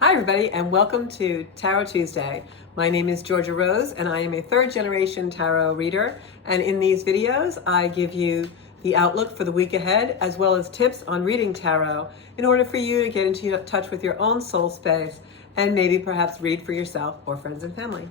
Hi everybody and welcome to Tarot Tuesday. My name is Georgia Rose and I am a third generation tarot reader, and in these videos I give you the outlook for the week ahead as well as tips on reading tarot in order for you to get into touch with your own soul space and maybe perhaps read for yourself or friends and family.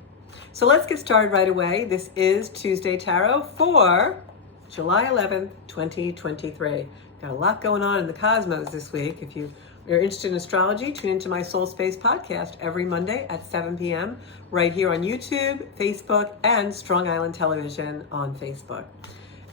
So let's get started right away. This is Tuesday Tarot for July 11th, 2023. Got a lot going on in the cosmos this week. If you're interested in astrology, tune into my Soul Space podcast every Monday at 7 p.m. right here on YouTube, Facebook, and Strong Island Television on Facebook.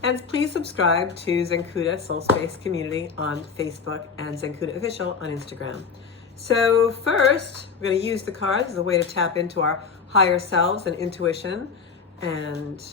And please subscribe to Zencuda Soul Space Community on Facebook and Zencuda Official on Instagram. So first, we're going to use the cards as a way to tap into our higher selves and intuition. And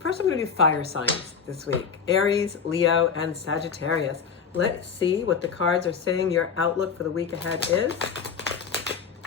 first I'm going to do fire signs this week. Aries, Leo, and Sagittarius. Let's see what the cards are saying your outlook for the week ahead is.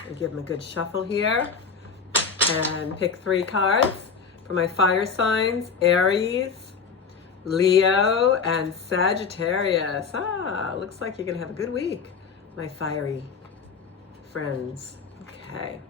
I'll give them a good shuffle here and pick 3 cards for my fire signs: Aries, Leo, and Sagittarius. Looks like you're going to have a good week, my fiery friends. Okay.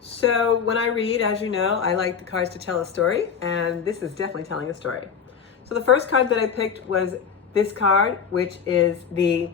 So when I read, as you know, I like the cards to tell a story, and this is definitely telling a story. So the first card that I picked was this card, which is the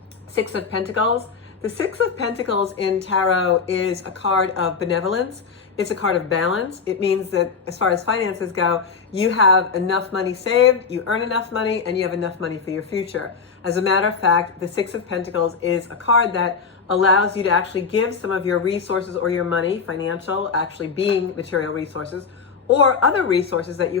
Six of Pentacles. The Six of Pentacles in tarot is a card of benevolence. It's a card of balance. It means that as far as finances go, you have enough money saved, you earn enough money, and you have enough money for your future. As a matter of fact, the Six of Pentacles is a card that allows you to actually give some of your resources or your money, financial, actually being material resources, or other resources that you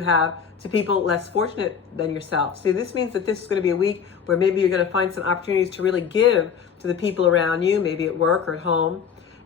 have to people less fortunate than yourself. So this means that this is going to be a week where maybe you're going to find some opportunities to really give to the people around you, maybe at work or at home.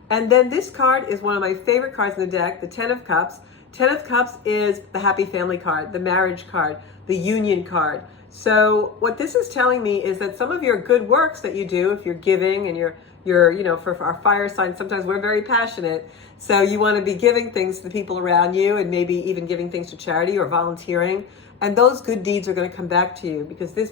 And then this card is one of my favorite cards in the deck, the Ten of Cups. Ten of Cups is the happy family card, the marriage card, the union card. So what this is telling me is that some of your good works that you do, if you're giving and you're for our fire signs, sometimes we're very passionate. So you want to be giving things to the people around you and maybe even giving things to charity or volunteering. And those good deeds are going to come back to you, because this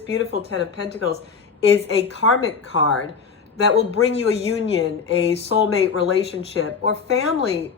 beautiful Ten of Pentacles is a karmic card that will bring you a union, a soulmate relationship, or family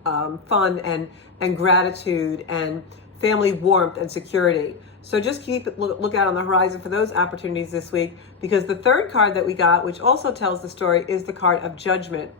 fun and gratitude and family warmth and security. So just look out on the horizon for those opportunities this week, because the third card that we got, which also tells the story, is the card of Judgment.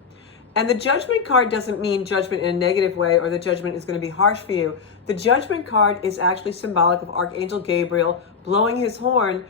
And the Judgment card doesn't mean judgment in a negative way, or the judgment is going to be harsh for you. The Judgment card is actually symbolic of Archangel Gabriel blowing his horn,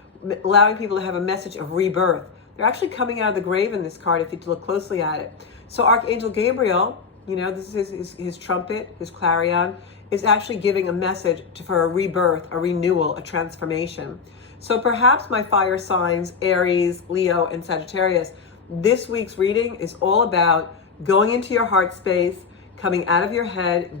allowing people to have a message of rebirth. They're actually coming out of the grave in this card if you look closely at it. So Archangel Gabriel, this is his trumpet, his clarion, is actually giving a message for a rebirth, a renewal, a transformation. So perhaps my fire signs, Aries, Leo, and Sagittarius, this week's reading is all about going into your heart space, coming out of your head,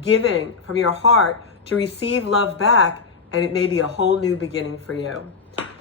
giving from your heart to receive love back, and it may be a whole new beginning for you.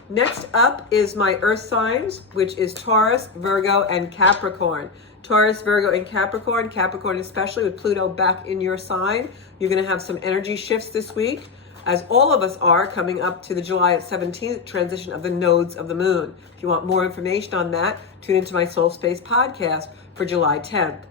Next up is my earth signs, which is Taurus, Virgo, and Capricorn. Taurus, Virgo, and Capricorn. Capricorn especially, with Pluto back in your sign. You're going to have some energy shifts this week, as all of us are, coming up to the July 17th transition of the nodes of the moon. If you want more information on that, tune into my Soul Space podcast for July 10th.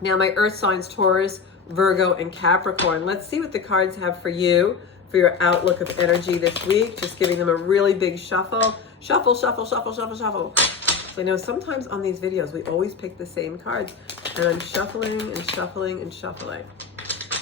Now my earth signs, Taurus, Virgo, and Capricorn. Let's see what the cards have for you, for your outlook of energy this week. Just giving them a really big shuffle. Shuffle, shuffle, shuffle, shuffle, shuffle. So I know sometimes on these videos, we always pick the same cards, and I'm shuffling and shuffling and shuffling.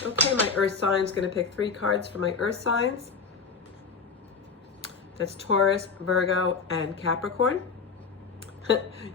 Okay, my earth sign's going to pick 3 cards for my earth signs. That's Taurus, Virgo, and Capricorn.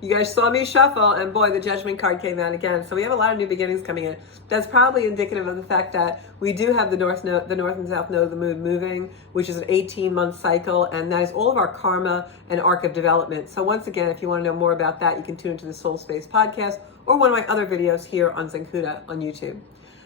You guys saw me shuffle, and boy, the Judgment card came out again. So we have a lot of new beginnings coming in. That's probably indicative of the fact that we do have the north and south node of the moon moving, which is an 18-month cycle, and that is all of our karma and arc of development. So once again, if you want to know more about that, you can tune into the Soul Space podcast or one of my other videos here on Zencuda on YouTube.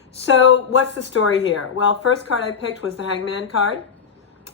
So what's the story here? Well, first card I picked was the Hangman card.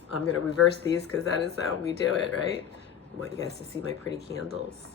I'm going to reverse these because that is how we do it, right? I want you guys to see my pretty candles.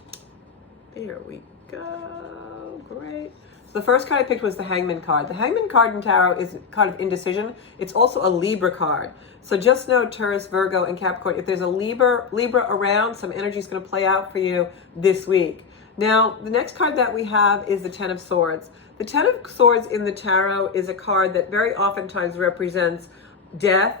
There we go. Great. So the first card I picked was the Hangman card. The Hangman card in tarot is a card of indecision. It's also a Libra card. So just know, Taurus, Virgo, and Capricorn, if there's a Libra around, some energy is going to play out for you this week. Now, the next card that we have is the Ten of Swords. The Ten of Swords in the tarot is a card that very oftentimes represents death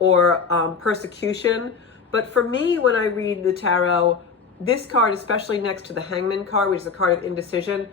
or persecution. But for me, when I read the tarot, this card, especially next to the Hangman card, which is a card of indecision,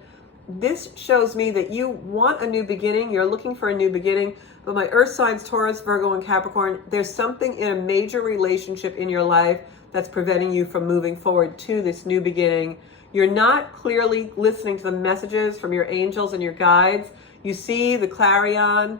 this shows me that you want a new beginning. You're looking for a new beginning. But my earth signs, Taurus, Virgo, and Capricorn, there's something in a major relationship in your life that's preventing you from moving forward to this new beginning. You're not clearly listening to the messages from your angels and your guides. You see the clarion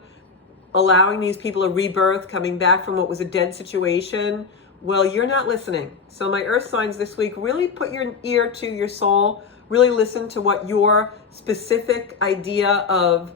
allowing these people a rebirth, coming back from what was a dead situation. Well, you're not listening. So my earth signs this week, really put your ear to your soul. Really listen to what your specific idea of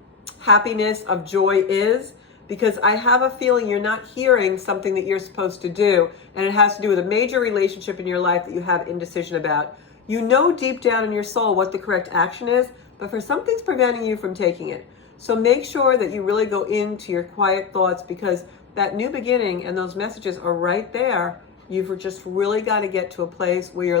happiness, of joy is, because I have a feeling you're not hearing something that you're supposed to do, and it has to do with a major relationship in your life that you have indecision about. You know deep down in your soul what the correct action is, but for something's preventing you from taking it. So make sure that you really go into your quiet thoughts, because that new beginning and those messages are right there. You've just really got to get to a place where you're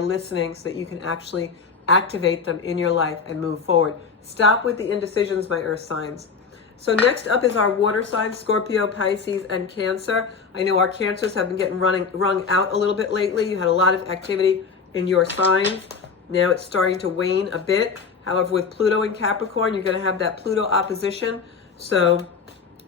listening so that you can actually activate them in your life and move forward. Stop with the indecisions, my earth signs. So next up is our water signs, Scorpio, Pisces, and Cancer. I know our Cancers have been getting wrung out a little bit lately. You had a lot of activity in your signs. Now it's starting to wane a bit. However, with Pluto and Capricorn, you're going to have that Pluto opposition. So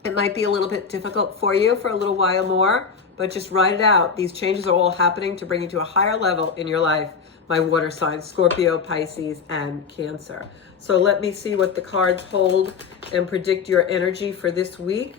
it might be a little bit difficult for you for a little while more, but just ride it out. These changes are all happening to bring you to a higher level in your life, my water signs, Scorpio, Pisces, and Cancer. So let me see what the cards hold and predict your energy for this week,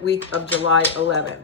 week of July 11th.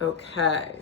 Okay.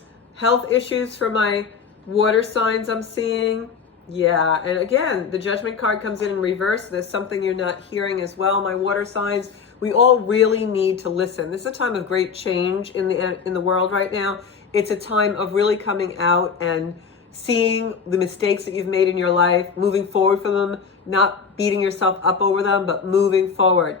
Health issues for my water signs I'm seeing. Yeah, and again, the Judgment card comes in reverse. There's something you're not hearing as well, my water signs. We all really need to listen. This is a time of great change in the world right now. It's a time of really coming out and seeing the mistakes that you've made in your life, moving forward from them, not beating yourself up over them, but moving forward.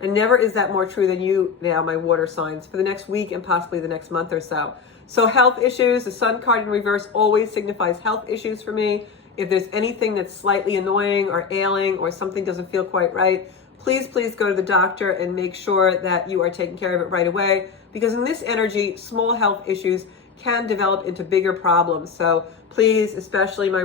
And never is that more true than you now, my water signs, for the next week and possibly the next month or so. So health issues, the Sun card in reverse always signifies health issues for me. If there's anything that's slightly annoying or ailing or something doesn't feel quite right, please go to the doctor and make sure that you are taking care of it right away. Because in this energy, small health issues can develop into bigger problems. So please, especially my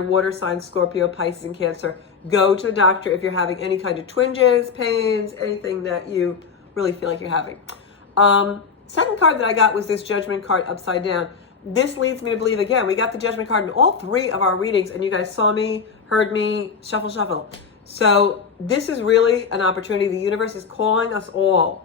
water signs, Scorpio, Pisces, and Cancer, go to the doctor if you're having any kind of twinges, pains, anything that you really feel like you're having. Second card that I got was this Judgment card upside down. This leads me to believe, again, we got the Judgment card in all three of our readings, and you guys saw me, heard me, shuffle, shuffle. So this is really an opportunity. The universe is calling us all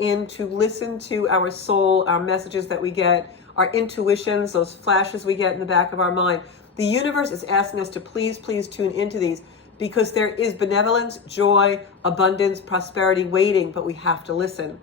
in to listen to our soul, our messages that we get, our intuitions, those flashes we get in the back of our mind. The universe is asking us to please tune into these, because there is benevolence, joy, abundance, prosperity waiting, but we have to listen.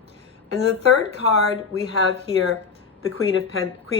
And the third card we have here, the Queen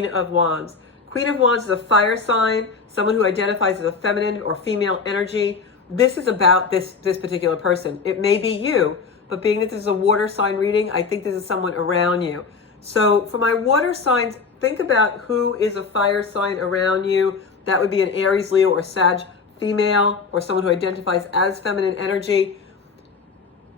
of Wands. Queen of Wands is a fire sign, someone who identifies as a feminine or female energy. This is about this particular person. It may be you, but being that this is a water sign reading, I think this is someone around you. So for my water signs, think about who is a fire sign around you. That would be an Aries, Leo, or Sag female, or someone who identifies as feminine energy.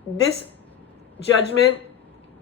This judgment,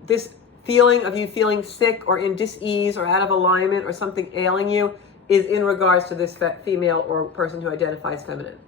this feeling of you feeling sick or in dis-ease or out of alignment or something ailing you is in regards to this female or person who identifies feminine.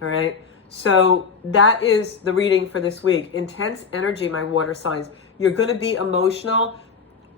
All right. So that is the reading for this week. Intense energy, my water signs. You're going to be emotional.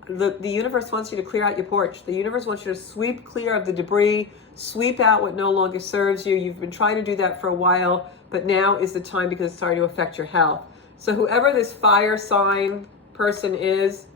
The universe wants you to clear out your porch. The universe wants you to sweep clear of the debris, sweep out what no longer serves you. You've been trying to do that for a while, but now is the time because it's starting to affect your health. So whoever this fire sign person is,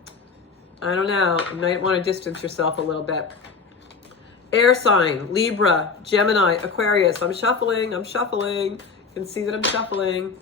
I don't know, you might want to distance yourself a little bit. Air sign, Libra, Gemini, Aquarius. I'm shuffling. You can see that I'm shuffling.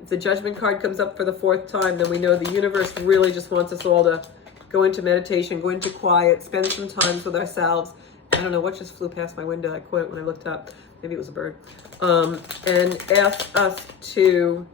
If the Judgment card comes up for the fourth time, then we know the universe really just wants us all to go into meditation, go into quiet, spend some time with ourselves. I don't know what just flew past my window. I caught it when I looked up. Maybe it was a bird. And ask us to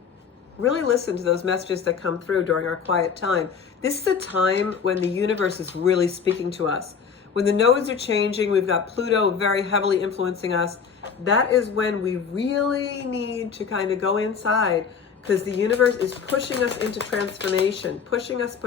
really listen to those messages that come through during our quiet time. This is a time when the universe is really speaking to us. When the nodes are changing, we've got Pluto very heavily influencing us. That is when we really need to kind of go inside, because the universe is pushing us into transformation, pushing us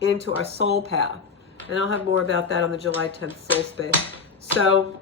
into our soul path. And I'll have more about that on the July 10th Soul Space. So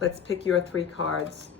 let's pick your 3 cards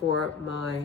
for my...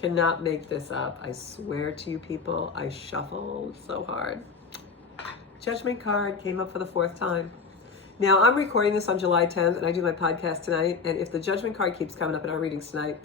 Cannot make this up. I swear to you people, I shuffled so hard. Judgment card came up for the 4th time. Now, I'm recording this on July 10th, and I do my podcast tonight, and if the Judgment card keeps coming up in our readings tonight,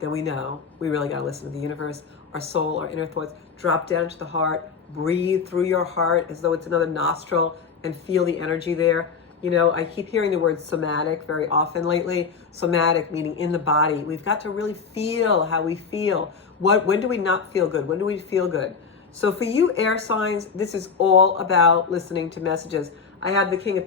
then we know we really got to listen to the universe, our soul, our inner thoughts. Drop down to the heart, breathe through your heart as though it's another nostril, and feel the energy there. You know, I keep hearing the word somatic very often lately. Somatic meaning in the body. We've got to really feel how we feel. When do we not feel good? When do we feel good? So for you air signs, this is all about listening to messages. I have the King of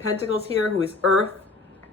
Pentacles here, who is Earth,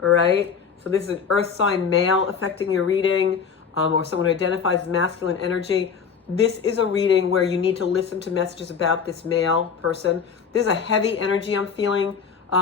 all right? So this is an Earth sign male affecting your reading, or someone who identifies as masculine energy. This is a reading where you need to listen to messages about this male person. There's a heavy energy I'm feeling.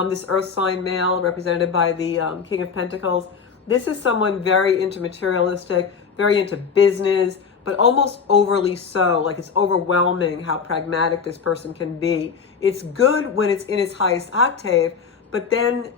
This Earth sign male represented by the King of Pentacles. This is someone very into materialistic, very into business, but almost overly so. Like it's overwhelming how pragmatic this person can be. It's good when it's in its highest octave, but then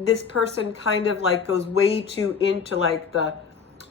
this person kind of like goes way too into like the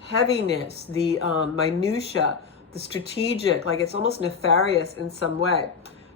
heaviness, the minutia, the strategic, like it's almost nefarious in some way.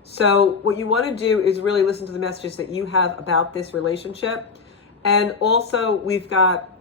So what you want to do is really listen to the messages that you have about this relationship. And also we've got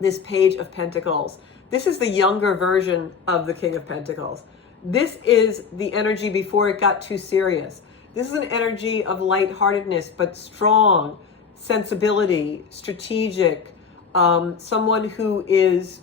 this Page of Pentacles. This is the younger version of the King of Pentacles. This is the energy before it got too serious. This is an energy of lightheartedness, but strong, sensibility, strategic, someone who is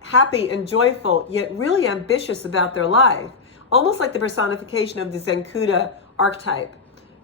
happy and joyful, yet really ambitious about their life. Almost like the personification of the Zenkuda archetype.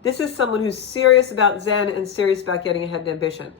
This is someone who's serious about Zen and serious about getting ahead in ambition.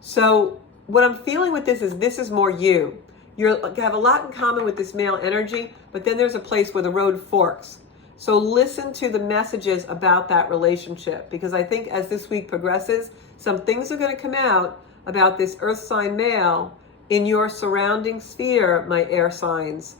So what I'm feeling with this is more you. You have a lot in common with this male energy, but then there's a place where the road forks. So listen to the messages about that relationship, because I think as this week progresses, some things are going to come out about this Earth sign male in your surrounding sphere, my air signs.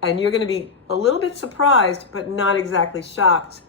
And you're going to be a little bit surprised, but not exactly shocked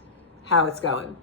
how it's going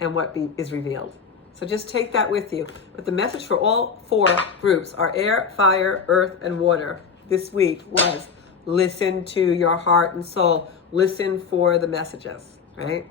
and what is revealed. So just take that with you. But the message for all 4 groups, are air, fire, earth, and water, this week was listen to your heart and soul. Listen for the messages, right?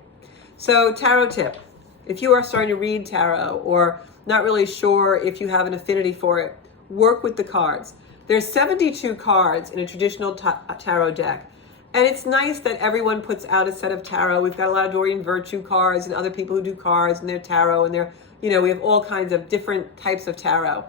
So tarot tip. If you are starting to read tarot or not really sure if you have an affinity for it, work with the cards. There's 72 cards in a traditional tarot deck. And it's nice that everyone puts out a set of tarot. We've got a lot of Doreen Virtue cards and other people who do cards and their tarot and their, you know, we have all kinds of different types of tarot.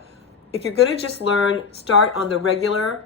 If you're going to just learn, start on the regular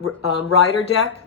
Rider deck,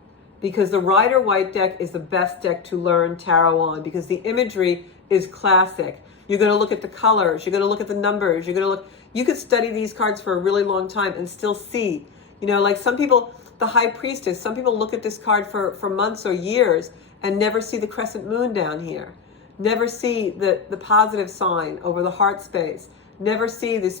because the Rider White deck is the best deck to learn tarot on, because the imagery is classic. You're going to look at the colors. You're going to look at the numbers. You're going to look. You could study these cards for a really long time and still see. You know, like some people, the High Priestess, some people look at this card for months or years and never see the crescent moon down here. Never see the positive sign over the heart space. Never see this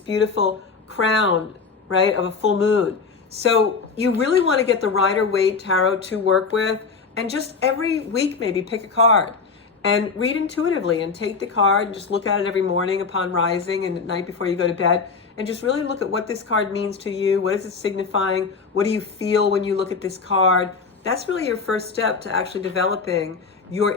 beautiful crown, right, of a full moon. So you really want to get the Rider-Waite Tarot to work with, and just every week maybe pick a card and read intuitively and take the card and just look at it every morning upon rising and at night before you go to bed, and just really look at what this card means to you. What is it signifying? What do you feel when you look at this card? That's really your first step to actually developing your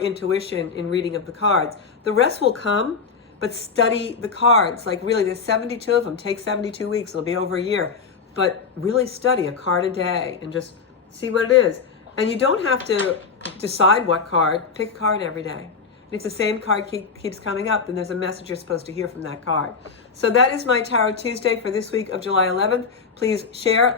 intuition in reading of the cards. The rest will come, but study the cards. Like really, there's 72 of them. Take 72 weeks. It'll be over a year. But really study a card a day and just see what it is. And you don't have to decide what card. Pick a card every day. And if the same card keeps coming up, then there's a message you're supposed to hear from that card. So that is my Tarot Tuesday for this week of July 11th. Please share,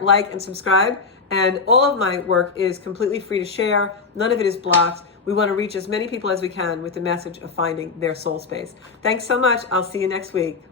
like, and subscribe. And all of my work is completely free to share. None of it is blocked. We want to reach as many people as we can with the message of finding their soul space. Thanks so much. I'll see you next week.